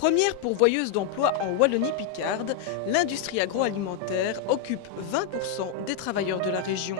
Première pourvoyeuse d'emplois en Wallonie-Picarde, l'industrie agroalimentaire occupe 20% des travailleurs de la région.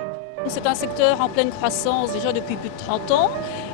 C'est un secteur en pleine croissance déjà depuis plus de 30 ans.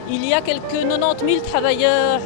Il y a quelques 90 000 travailleurs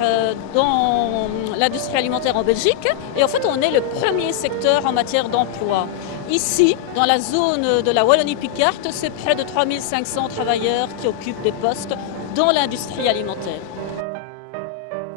dans l'industrie alimentaire en Belgique. Et en fait, on est le premier secteur en matière d'emploi. Ici, dans la zone de la Wallonie-Picarde, c'est près de 3 500 travailleurs qui occupent des postes dans l'industrie alimentaire.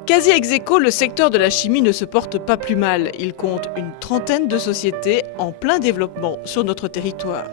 Quasi ex aequo, le secteur de la chimie ne se porte pas plus mal. Il compte une trentaine de sociétés en plein développement sur notre territoire.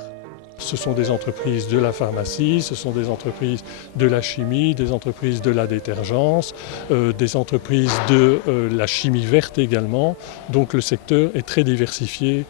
Ce sont des entreprises de la pharmacie, ce sont des entreprises de la chimie, des entreprises de la détergence, des entreprises de la chimie verte également. Donc le secteur est très diversifié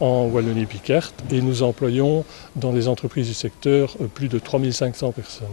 en Wallonie-Picarde et nous employons dans les entreprises du secteur plus de 3 500 personnes.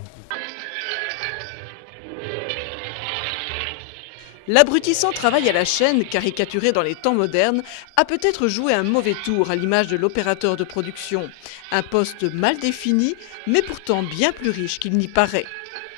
L'abrutissant travail à la chaîne, caricaturé dans les temps modernes, a peut-être joué un mauvais tour à l'image de l'opérateur de production. Un poste mal défini, mais pourtant bien plus riche qu'il n'y paraît.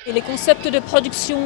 Et les concepts de production,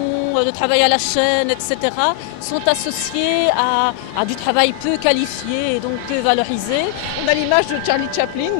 de travail à la chaîne, etc. sont associés à du travail peu qualifié et donc peu valorisé. On a l'image de Charlie Chaplin.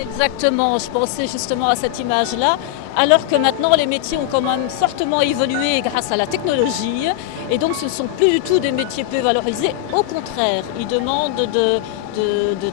Exactement, je pensais justement à cette image-là. Alors que maintenant, les métiers ont quand même fortement évolué grâce à la technologie. Et donc, ce ne sont plus du tout des métiers peu valorisés. Au contraire, ils demandent de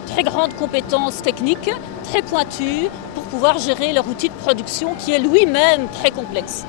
très grandes compétences techniques, très pointues, pour pouvoir gérer leur outil de production qui est lui-même très complexe.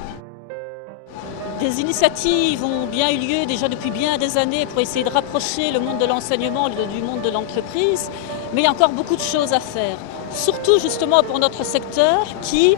Des initiatives ont bien eu lieu déjà depuis bien des années pour essayer de rapprocher le monde de l'enseignement du monde de l'entreprise, mais il y a encore beaucoup de choses à faire, surtout justement pour notre secteur qui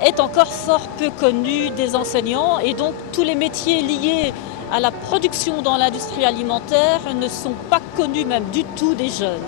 est encore fort peu connu des enseignants et donc tous les métiers liés à la production dans l'industrie alimentaire ne sont pas connus même du tout des jeunes.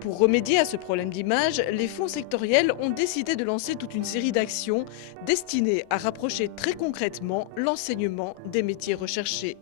Pour remédier à ce problème d'image, les fonds sectoriels ont décidé de lancer toute une série d'actions destinées à rapprocher très concrètement l'enseignement des métiers recherchés.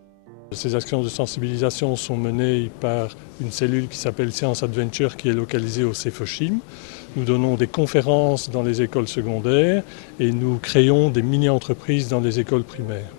Ces actions de sensibilisation sont menées par une cellule qui s'appelle Science Adventure qui est localisée au CEFOCHIM. Nous donnons des conférences dans les écoles secondaires et nous créons des mini-entreprises dans les écoles primaires.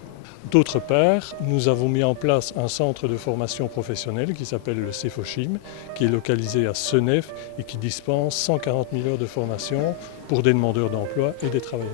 D'autre part, nous avons mis en place un centre de formation professionnelle qui s'appelle le CEFOCHIM, qui est localisé à Senef et qui dispense 140 000 heures de formation pour des demandeurs d'emploi et des travailleurs.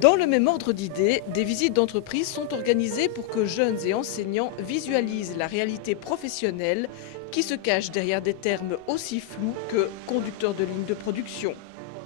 Dans le même ordre d'idées, des visites d'entreprise sont organisées pour que jeunes et enseignants visualisent la réalité professionnelle qui se cache derrière des termes aussi flous que conducteur de ligne de production.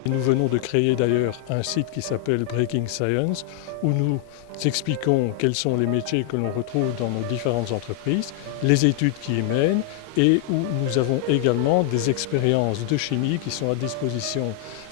Nous venons de créer d'ailleurs un site qui s'appelle Breaking Science où nous expliquons quels sont les métiers que l'on retrouve dans nos différentes entreprises, les études qui y mènent et où nous avons également des expériences de chimie qui sont à disposition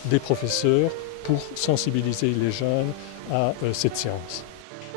des professeurs pour sensibiliser les jeunes à cette science.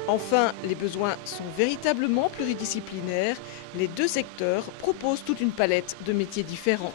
Enfin, les besoins sont véritablement pluridisciplinaires. Les deux secteurs proposent toute une palette de métiers différents.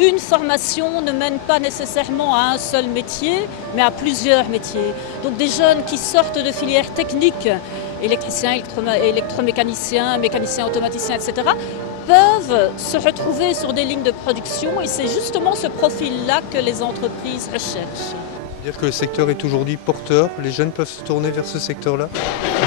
Une formation ne mène pas nécessairement à un seul métier, mais à plusieurs métiers. Donc des jeunes qui sortent de filières techniques, électriciens, électromécaniciens, mécaniciens automaticiens, etc., peuvent se retrouver sur des lignes de production et c'est justement ce profil-là que les entreprises recherchent. Dire que le secteur est aujourd'hui porteur, les jeunes peuvent se tourner vers ce secteur-là.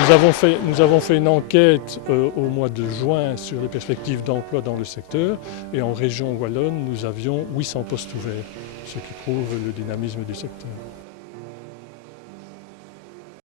Nous avons fait une enquête au mois de juin sur les perspectives d'emploi dans le secteur et en région wallonne, nous avions 800 postes ouverts, ce qui prouve le dynamisme du secteur.